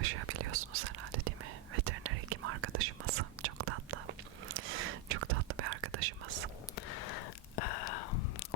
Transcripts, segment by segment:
Başak'ı biliyorsunuz herhalde değil mi? Veteriner hekim arkadaşımız. Çok tatlı. Çok tatlı bir arkadaşımız. Ee,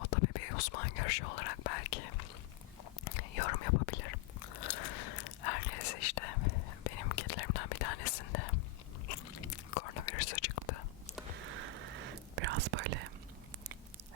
O tabii bir uzman görüşü olarak belki yorum yapabilirim. Her neyse işte benim kedilerimden bir tanesinde koronavirüsü çıktı. Biraz böyle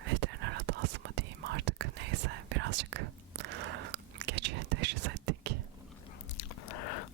veteriner hatası mı diyeyim artık, neyse birazcık geç teşhis ettik.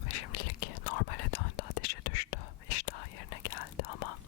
Ve şimdilik normale döndü, ateşe düştü, iştah yerine geldi ama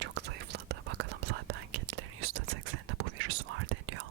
çok zayıfladı. Bakalım, zaten kedilerin %80'inde bu virüs var deniyor.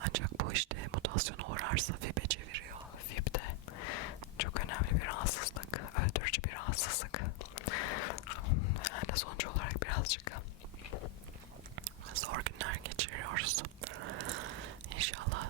Ancak bu işte mutasyona uğrarsa FIB'e çeviriyor. FIB de çok önemli bir rahatsızlık, öldürücü bir rahatsızlık. Yani sonuç olarak birazcık zor günler geçiriyoruz. İnşallah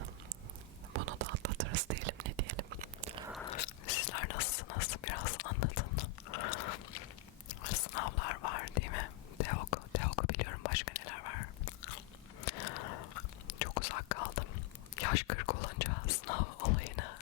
bunu da atlatırız diyelim, ne diyelim. Sizler nasılsınız? Biraz anlatın. Sınavlar var değil mi? TEOK'u biliyorum. Başka neler var? Çok uzak kaldım. Yaş 40 olunca sınav olayına.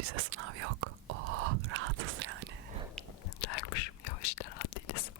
Bize sınav yok. Oh, rahatız yani. Dermişim. Yok işte, rahat değiliz.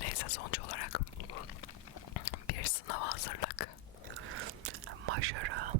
Neyse, sonuç olarak bir sınava hazırlık, başarı,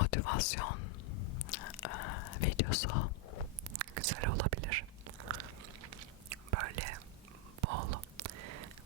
motivasyon videosu güzel olabilir. Böyle bol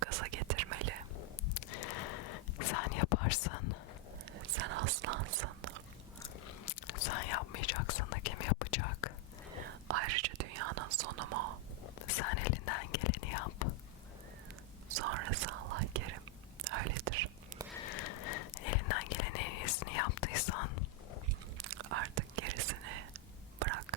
gaza getirmeli. Sen yaparsın, sen aslansın,